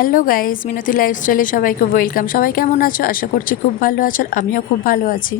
Hello guys, মিনতি লাইফস্টাইলে সবাইকে welcome. সবাই কেমন আছো? আশা করছি খুব ভালো আছো, আর আমিও খুব ভালো আছি।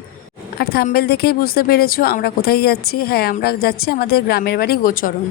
আর থাম্বেল দেখেই বুঝতে পেরেছো আমরা কোথায় যাচ্ছি। হ্যাঁ, আমরা যাচ্ছি আমাদের গ্রামের বাড়ি গোচরণ।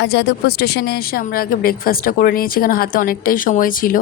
আর যাদবপুর স্টেশনে এসে আমরা আগে ব্রেকফাস্টটা করে নিয়েছি, কারণ হাতে অনেকটাই সময় ছিল।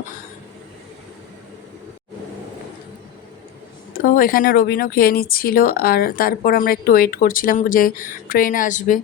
তো এখানে রবিনও খেয়ে নিচ্ছিল, আর তারপর আমরা একটু ওয়েট করছিলাম যে ট্রেন আসবে।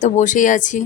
তো বসেই আছি,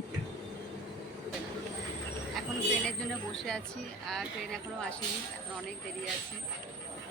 এখন ট্রেনের জন্য বসে আছি। আর ট্রেন এখনও আসেনি, এখন অনেক দেরি আছে,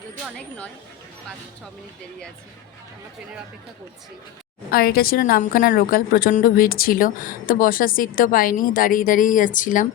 যদিও অনেক নয়, 5-6 মিনিট দেরি আছে। আমরা ট্রেনের অপেক্ষা করছি। আর এটা ছিল নামখানা লোকাল, প্রচণ্ড ভিড় ছিল। তো বসার সিট তো পাইনি, দাঁড়িয়ে দাঁড়িয়ে যাচ্ছিলাম।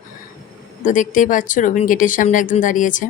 তো দেখতেই পাচ্ছ রবিন গেটের সামনে একদম দাঁড়িয়েছে।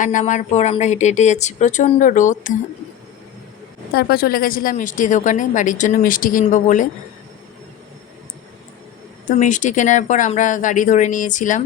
আর নামার পর আমরা হেঁটে হেঁটে যাচ্ছি, প্রচণ্ড রোদ। তারপর চলে গেছিলাম মিষ্টি দোকানে বাড়ির জন্য মিষ্টি কিনবো বলে। তো মিষ্টি কেনার পর আমরা গাড়ি ধরে নিয়েছিলাম,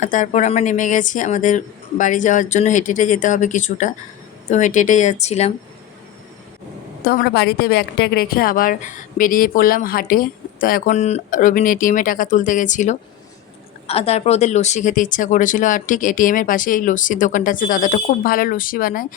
আর তারপর আমরা নেমে গেছি আমাদের বাড়ি যাওয়ার জন্য। হেঁটে হেঁটে যেতে হবে কিছুটা, তো হেঁটে হেঁটে যাচ্ছিলাম। তো আমরা বাড়িতে ব্যাগ ট্যাগ রেখে আবার বেরিয়ে পড়লাম হাটে। তো এখন রবিন এটিএমে টাকা তুলতে গেছিলো, আর তারপর ওদের লস্যি খেতে ইচ্ছা করেছিল। আর ঠিক এটিএমের পাশে এই লস্যির দোকানটা আছে, দাদাটা খুব ভালো লস্যি বানায়।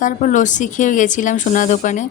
তারপর লস্যি খেয়ে গেছিলাম সোনা দোকানে।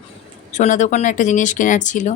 সোনা দোকানে একটা জিনিস কেনার ছিল,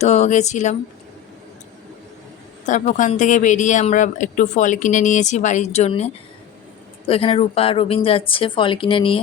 তো গেছিলাম। তারপর ওখান থেকে বেরিয়ে আমরা একটু ফল কিনে নিয়েছি বাড়ির জন্যে। তো এখানে রূপা আর রবিন যাচ্ছে ফল কিনে নিয়ে।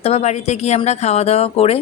তারপর বাড়িতে গিয়ে আমরা খাওয়া দাওয়া করে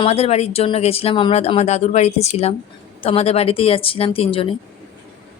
আমাদের বাড়ির জন্য গেছিলাম। আমরা আমার দাদুর বাড়িতে ছিলাম, তো আমাদের বাড়িতেই যাচ্ছিলাম তিনজনে।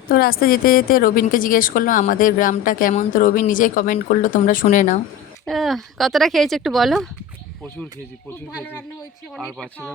তো রাস্তায় যেতে যেতে রবিনকে জিজ্ঞেস করলো আমাদের গ্রামটা কেমন। তো রবিন নিজেই কমেন্ট করলো, তোমরা শুনে নাও। কতটা খেয়েছো একটু বলো। প্রচুর খেয়েছি আর পাচ্ছি না।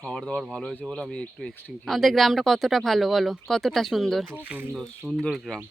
খাবার দাবার ভালো হয়েছে বলে আমি একটু এক্সট্রিম খেয়ে আমাদের গ্রামটা কতটা ভালো বলো, কতটা সুন্দর। খুব সুন্দর সুন্দর গ্রাম।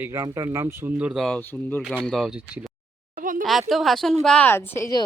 এই গ্রামটার নাম সুন্দর গ্রাম দেওয়া উচিত ছিল। এত ভাষণবাজ, এই যে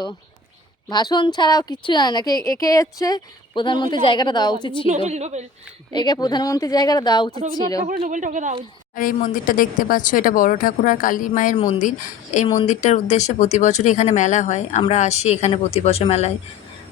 ভাষণ ছাড়াও কিচ্ছু জানে না। একে হচ্ছে প্রধানমন্ত্রীর জায়গাটা দেওয়া উচিত ছিল, একে প্রধানমন্ত্রীর জায়গাটা দেওয়া উচিত ছিল। আর এই মন্দিরটা দেখতে পাচ্ছ, এটা বড় ঠাকুর আর কালী মায়ের মন্দির। এই মন্দিরটার উদ্দেশ্যে প্রতি বছরই এখানে মেলা হয়, আমরা আসি এখানে প্রতি বছর মেলায়।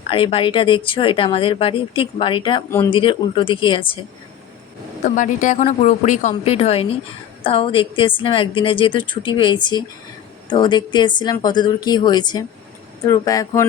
আর এই বাড়িটা দেখছো, এটা আমাদের বাড়ি, ঠিক বাড়িটা মন্দিরের উল্টো দিকেই আছে। তো বাড়িটা এখনও পুরোপুরি কমপ্লিট হয়নি, তাও দেখতে এসেছিলাম একদিনে, যেহেতু ছুটি পেয়েছি। তো দেখতে এসেছিলাম কত দূর কী হয়েছে। তো রূপা এখন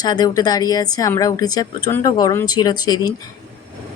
ছাদে উঠে দাঁড়িয়ে আছে, আমরা উঠেছি। আর প্রচণ্ড গরম ছিল সেদিন।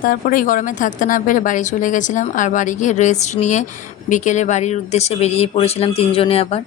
তারপরে এই গরমে থাকতে না পেরে বাড়ি চলে গেছিলাম, আর বাড়ি গিয়ে রেস্ট নিয়ে বিকেলে বাড়ির উদ্দেশ্যে বেরিয়ে পড়েছিলাম তিনজনে আবার।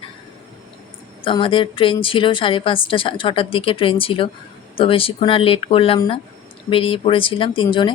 তো আমাদের ট্রেন ছিল 5:30 6টার দিকে ট্রেন ছিল, তো বেশিক্ষণ আর লেট করলাম না, বেরিয়ে পড়েছিলাম তিনজনে।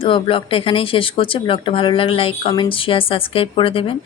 তো ব্লগটা এখানেই শেষ করছে। ব্লগটা ভালো লাগলে লাইক, কমেন্ট, শেয়ার, সাবস্ক্রাইব করে দেবেন।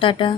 টাটা।